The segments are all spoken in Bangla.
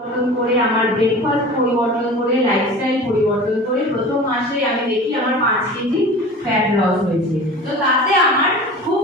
পরিবর্তন করে, আমার ব্রেকফাস্ট পরিবর্তন করে, লাইফস্টাইল পরিবর্তন করে প্রথম মাসে আমি দেখি আমার 5 কেজি ফ্যাট লস হয়েছে। তো তাতে আমার খুব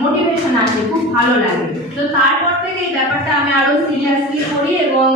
মোটিভেশন আসে, খুব ভালো লাগে। তো তারপর থেকে এই ব্যাপারটা আমি আরো সিরিয়াসলি করি এবং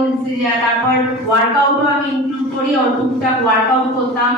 তারপর ওয়ার্কআউটও আমি ইনক্লুড করি, টুকটাক ওয়ার্কআউট করতাম।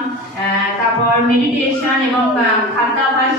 তারপর মেডিটেশন এবং খাদ্যাভ্যাস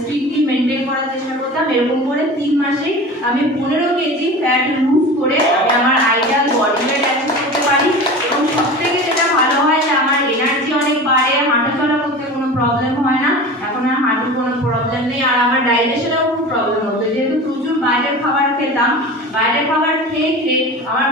স্ট্রিক্টলি মেনটেন করার চেষ্টা করতাম। এরকম করে 3 মাসে আমি 15 কেজি ফ্যাট লুজ করে আমি আমার আইডিয়াল বডি ওয়েট অ্যাচিভ করতে পারি। এবং সবথেকে যেটা ভালো হয় যে আমার এনার্জি অনেক বাড়ে, হাঁটাচলা করতে কোনো প্রবলেম হয় না, এখন আর হাঁটুর কোনো প্রবলেম নেই। আর আমার ডাইজেশনেও কোনো প্রবলেম হতো, যেহেতু প্রচুর বাইরের খাবার খেতাম, বাইরের খাবার খেয়ে খেয়ে আমার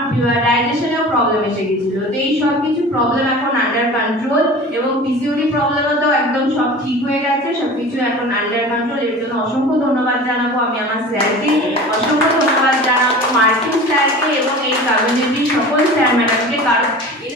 ডাইজেশনেও প্রবলেম এসে গেছিলো। তো এই সব কিছু প্রবলেম এখন আন্ডার কন্ট্রোল, এবং পিসিওডি প্রবলেমও তো একদম সব ঠিক হয়ে গেছে, সবকিছু এখন আন্ডার কন্ট্রোল। এর জন্য অসংখ্য ধন্যবাদ জানাবো আমি আমার স্যারকে, অসংখ্য ধন্যবাদ জানাবো মার্কিন স্যারকে এবং এই কমিউনিটির সকল স্যার ম্যাডামকে। কারণ